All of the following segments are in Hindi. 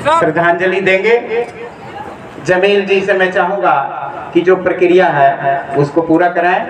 श्रद्धांजलि देंगे। जमील जी से मैं चाहूंगा कि जो प्रक्रिया है उसको पूरा कराएं।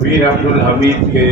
वीर अब्दुल हमीद के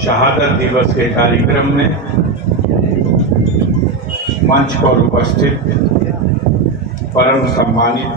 शहादत दिवस के कार्यक्रम में मंच पर उपस्थित परम सम्मानित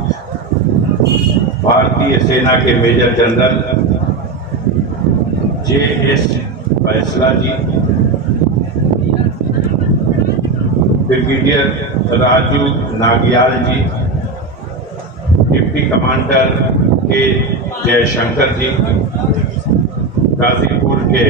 भारतीय सेना के मेजर जनरल J.S. फैसला ji, brigadier Raju Nagiyal ji, deputy commander K Jaishankar जी, गाजीपुर के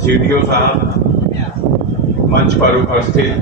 सीडीओ साहब, मंच पर उपस्थित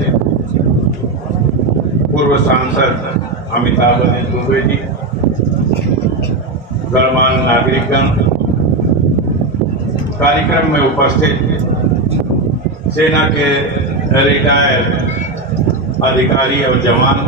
पूर्व सांसद अमिताभ दुबे जी, गणमान्य नागरिकगण, कार्यक्रम में उपस्थित सेना के रिटायर्ड अधिकारी और जवान,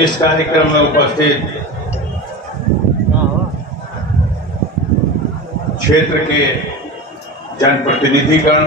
इस कार्यक्रम में उपस्थित क्षेत्र के जनप्रतिनिधिगण,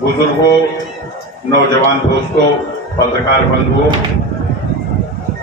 बुजुर्गों, नौजवान दोस्तों, पत्रकार बंधुओं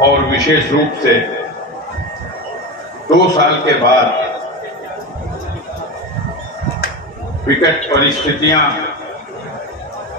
और विशेष रूप से 2 साल के बाद विकट परिस्थितियां,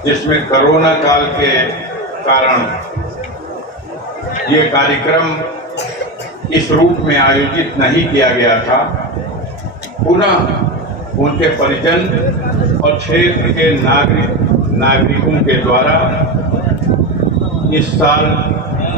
जिसमें कोरोना काल के कारण ये कार्यक्रम इस रूप में आयोजित नहीं किया गया था, पुनः उनके परिजन और क्षेत्र के नागरिकों के द्वारा इस साल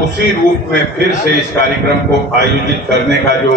उसी रूप में फिर से इस कार्यक्रम को आयोजित करने का जो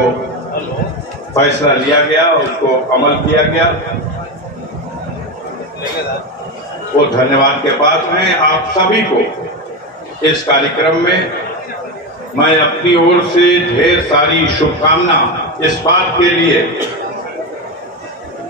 फैसला लिया गया, उसको अमल किया गया। वो धन्यवाद के पात्र हैं। आप सभी को इस कार्यक्रम में मैं अपनी ओर से ढेर सारी शुभकामना इस बात के लिए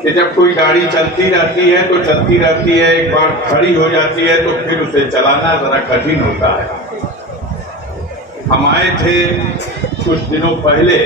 कि जब कोई गाड़ी चलती रहती है तो चलती रहती है, एक बार खड़ी हो जाती है तो फिर उसे चलाना जरा कठिन होता है। हम आए थे कुछ दिनों पहले,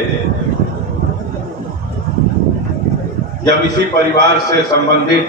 जब इसी परिवार से संबंधित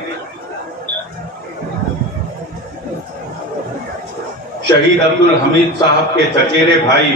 शहीद अब्दुल हमीद साहब के चचेरे भाई,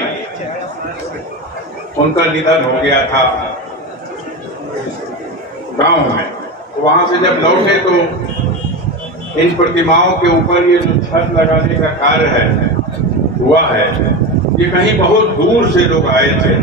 उनका निधन हो गया था गांव में। वहां से जब लौटे तो इन प्रतिमाओं के ऊपर ये जो छत लगाने का कार्य है हुआ है, ये कहीं बहुत दूर से लोग आए थे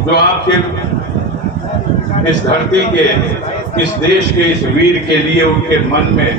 जो आपके इस धरती के, इस देश के, इस वीर के लिए उनके मन में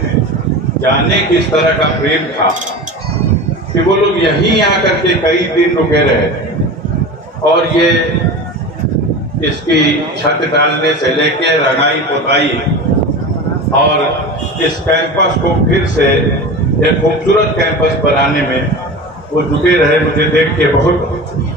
जाने किस तरह का प्रेम था कि वो लोग यहीं आकर के कई दिन रुके रहे और ये इसकी छत डालने से लेके रंगाई पुताई और इस कैंपस को फिर से एक खूबसूरत कैंपस बनाने में वो जुटे रहे। मुझे देख के बहुत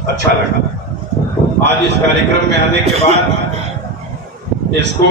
अच्छा लगा। आज इस कार्यक्रम में आने के बाद इसको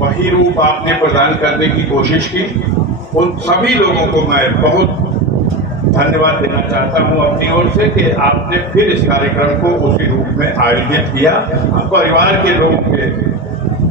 वही रूप आपने प्रदान करने की कोशिश की। उन सभी लोगों को मैं बहुत धन्यवाद देना चाहता हूं अपनी ओर से कि आपने फिर इस कार्यक्रम को उसी रूप में आयोजित किया। हम परिवार के लोगों के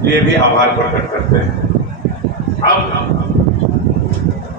लिए भी आभार प्रकट करते हैं। अब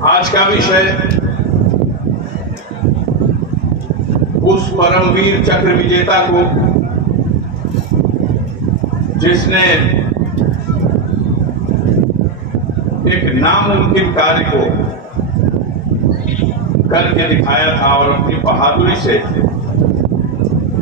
आज का विषय उस परमवीर चक्र विजेता को जिसने एक नामुमकिन कार्य को करके दिखाया था और अपनी बहादुरी से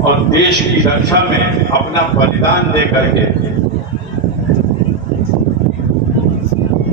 और देश की रक्षा में अपना बलिदान दे करके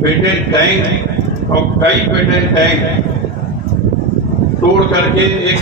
पेटेंट टैंक और कई पेटेंट टैंक तोड़ करके एक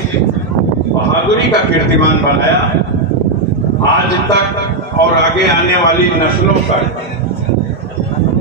बहादुरी का कीर्तिमान बनाया। आज तक और आगे आने वाली नस्लों तक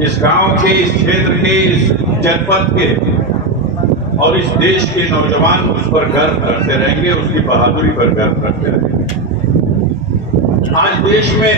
इस गांव के, इस क्षेत्र के, इस जनपद के और इस देश के नौजवान उस पर गर्व करते रहेंगे, उसकी बहादुरी पर गर्व करते रहेंगे। आज देश में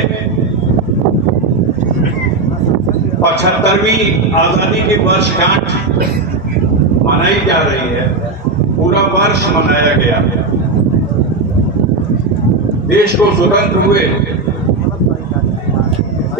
75वीं आजादी की वर्षगांठ मनाई जा रही है। पूरा वर्ष मनाया गया। देश को स्वतंत्र हुए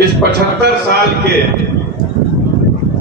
इस 75 साल के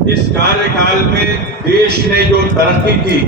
इस कार्यकाल में देश ने जो तरक्की की,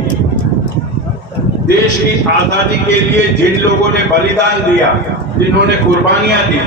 देश की आजादी के लिए जिन लोगों ने बलिदान दिया, जिन्होंने कुर्बानियां दी,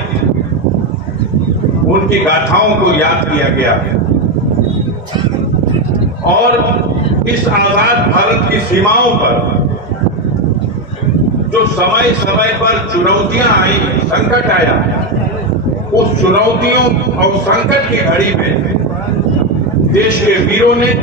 उनकी गाथाओं को याद किया गया और इस आजाद भारत की सीमाओं पर जो समय समय पर चुनौतियां आई, संकट आया, उस चुनौतियों और संकट की घड़ी में देश के वीरों ने,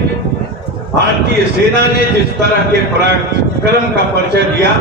भारतीय सेना ने जिस तरह के पराक्रम का परिचय दिया,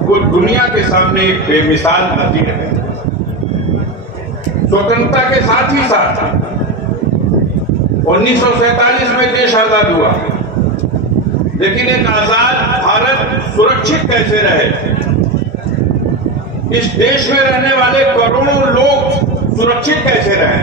वो दुनिया के सामने एक बेमिसाल नतीजा है। स्वतंत्रता के साथ ही साथ 1947 में देश आजाद हुआ, लेकिन एक आजाद भारत सुरक्षित कैसे रहे, इस देश में रहने वाले करोड़ों लोग सुरक्षित कैसे रहे,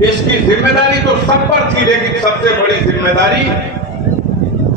इसकी जिम्मेदारी तो सब पर थी, लेकिन सबसे बड़ी जिम्मेदारी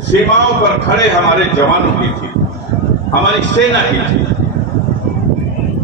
सीमाओं पर खड़े हमारे जवानों की थी, हमारी सेना की थी।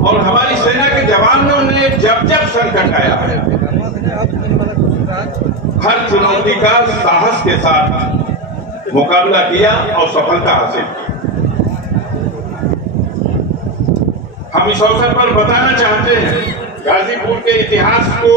और हमारी सेना के जवानों ने जब जब संकट आया है, हर चुनौती का साहस के साथ मुकाबला किया और सफलता हासिल की। हम इस अवसर पर बताना चाहते हैं गाजीपुर के इतिहास को।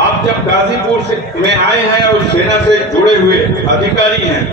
आप जब गाजीपुर में आए हैं और सेना से जुड़े हुए अधिकारी हैं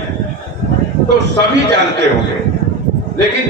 तो सभी जानते होंगे, लेकिन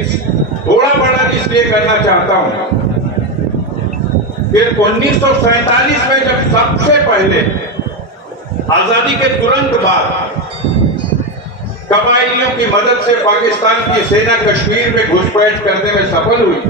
थोड़ा बड़ा इसलिए करना चाहता हूं कि 1947 में जब सबसे पहले आजादी के तुरंत बाद कबायलियों की मदद से पाकिस्तान की सेना कश्मीर में घुसपैठ करने में सफल हुई,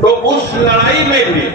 तो उस लड़ाई में भी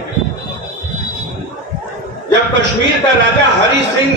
जब कश्मीर का राजा हरि सिंह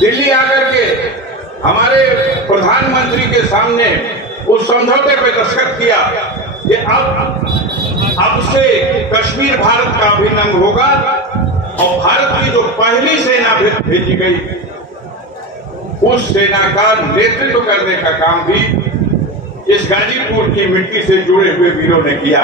दिल्ली आकर के हमारे प्रधानमंत्री के सामने उस समझौते पर दस्तखत किया कि अब से कश्मीर भारत का अभिन्न अंग होगा और भारत की जो पहली सेना भेजी गई उस सेना का नेतृत्व करने का काम भी इस गाजीपुर की मिट्टी से जुड़े हुए वीरों ने किया।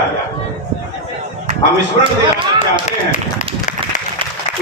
हम स्मरण दिलाना चाहते हैं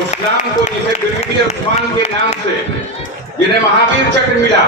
उस नाम को जिसे ब्रिगेडियर उस्मान के नाम से, जिन्हें महावीर चक्र मिला,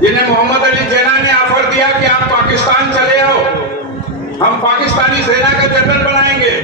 जिन्हें मोहम्मद अली जिन्ना ने ऑफर दिया कि आप पाकिस्तान चले आओ, हम पाकिस्तानी सेना का जनरल बनाएंगे,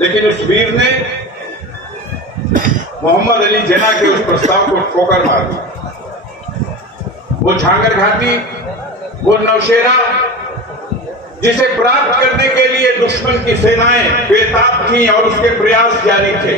लेकिन उस वीर ने मोहम्मद अली जिन्ना के उस प्रस्ताव को ठोकर मार दी। वो झांगर घाटी, वो नौशेरा, जिसे प्राप्त करने के लिए दुश्मन की सेनाएं बेताब थीं और उसके प्रयास जारी थे,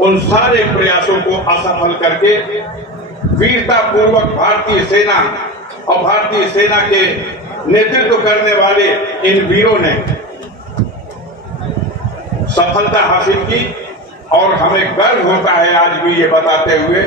उन सारे प्रयासों को असफल करके वीरता पूर्वक भारतीय सेना और भारतीय सेना के नेतृत्व करने वाले इन वीरों ने सफलता हासिल की। और हमें गर्व होता है आज भी ये बताते हुए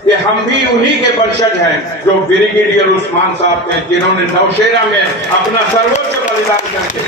कि हम भी उन्हीं के वंशज हैं जो ब्रिगेडियर उस्मान साहब थे, जिन्होंने नौशेरा में अपना सर्वोच्च बलिदान करके,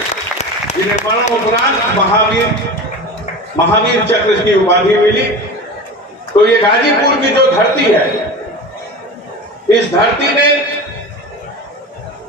जिन्हें मरणोपरांत महावीर चक्र की उपाधि मिली। तो ये गाजीपुर की जो धरती है, इस धरती ने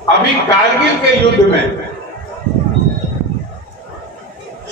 अभी कारगिल के युद्ध में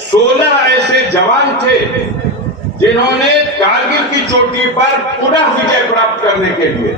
16 ऐसे जवान थे जिन्होंने कारगिल की चोटी पर पुनः विजय प्राप्त करने के लिए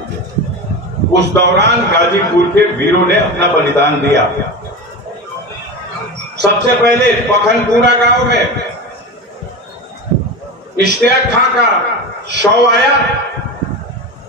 उस दौरान गाजीपुर के वीरों ने अपना बलिदान दिया। सबसे पहले पखनपुरा गांव में इश्तियाक खां का शव आया,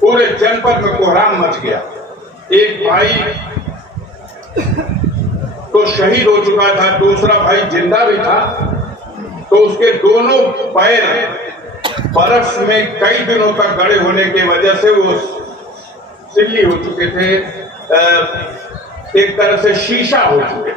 पूरे जनपद में कोहराम मच गया। एक भाई तो शहीद हो चुका था, दूसरा भाई जिंदा भी था, तो उसके दोनों पैर बर्फ में कई दिनों तक गड़े होने की वजह से वो सिल्ली हो चुके थे, एक तरह से शीशा हो चुके,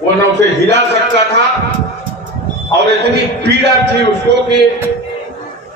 वो न उसे हिला सकता था और इतनी पीड़ा थी उसको कि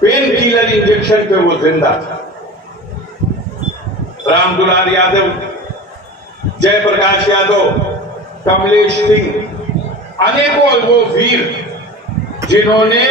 पेन किलर इंजेक्शन पे वो जिंदा था। राम दुलार यादव, जयप्रकाश यादव, कमलेश सिंह, अनेकों वो वीर जिन्होंने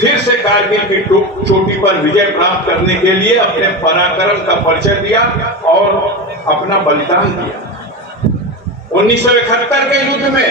फिर से कारगिल की चोटी पर विजय प्राप्त करने के लिए अपने पराक्रम का परिचय दिया और अपना बलिदान दिया। 1971 के युद्ध में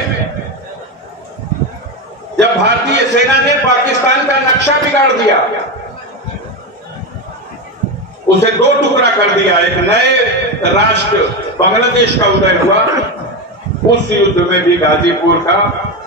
जब भारतीय सेना ने पाकिस्तान का नक्शा बिगाड़ दिया, उसे 2 टुकड़ा कर दिया, एक नए राष्ट्र बांग्लादेश का उदय हुआ, उस युद्ध में भी गाजीपुर का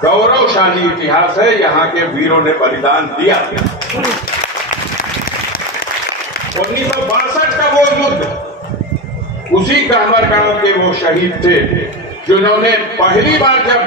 गौरवशाली इतिहास है। यहाँ के वीरों ने बलिदान दिया। 1962 का वो युद्ध, उसी कहमर गांव के वो शहीद थे जिन्होंने पहली बार जब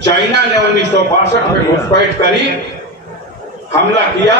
चाइना ने 1962 में घुसपैठ करी, हमला किया,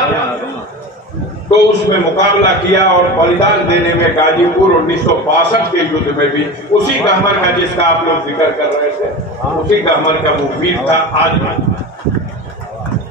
तो उसमें मुकाबला किया और बलिदान देने में गाजीपुर 1962 के युद्ध में भी उसी कहमर का, जिसका आप लोग जिक्र कर रहे थे, उसी कहमर का वो वीर था। आज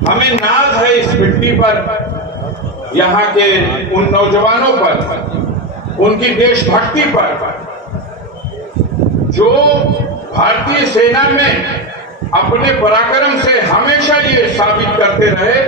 हमें नाज है इस मिट्टी पर, यहाँ के उन नौजवानों पर, उनकी देशभक्ति पर, जो भारतीय सेना में अपने पराक्रम से हमेशा ये साबित करते रहे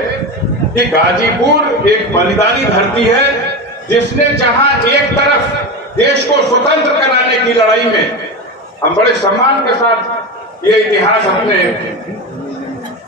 कि गाजीपुर एक बलिदानी धरती है, जिसने जहां एक तरफ देश को स्वतंत्र कराने की लड़ाई में, हम बड़े सम्मान के साथ ये इतिहास अपने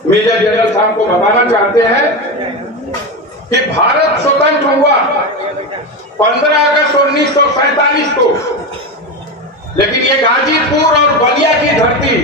मेजर जनरल साहब को बताना चाहते हैं कि भारत स्वतंत्र हुआ 15 अगस्त 1947 को, लेकिन ये गाजीपुर और बलिया की धरती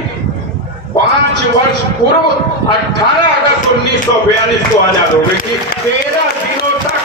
5 वर्ष पूर्व 18 अगस्त 1942 को आजाद हो गई थी। 13 दिनों तक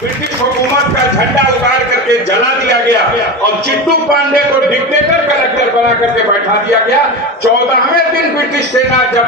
ब्रिटिश हुकूमत का झंडा उतार करके जला दिया गया और चिट्टू पांडे को डिक्टेटर कलेक्टर बना करके बैठा दिया गया। 14वें दिन ब्रिटिश सेना जब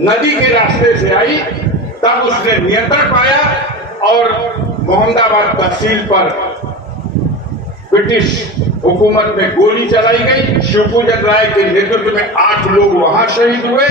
नदी के रास्ते से आई, तब उसने नियंत्रण पाया और मोहम्मदाबाद तहसील पर ब्रिटिश हुकूमत में गोली चलाई गई। शिवपूजन राय के नेतृत्व में 8 लोग वहां शहीद हुए।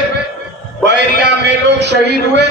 बैरिया में लोग शहीद हुए।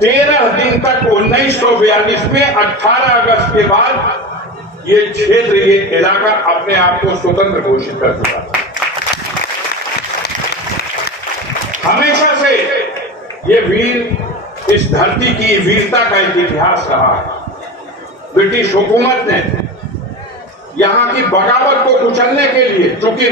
13 दिन तक 1942 में 18 अगस्त के बाद ये क्षेत्र, ये इलाका अपने आप को स्वतंत्र घोषित कर चुका था। हमेशा से ये वीर, इस धरती की वीरता का एक इतिहास रहा है। ब्रिटिश हुकूमत ने यहां की बगावत को कुचलने के लिए, चूंकि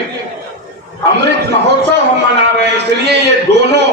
अमृत महोत्सव हम मना रहे हैं, इसलिए ये दोनों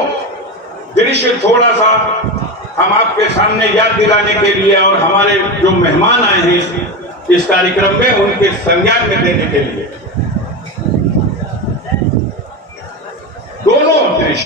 दृश्य थोड़ा सा हम आपके सामने याद दिलाने के लिए और हमारे जो मेहमान आए हैं इस कार्यक्रम में उनके संज्ञान में देने के लिए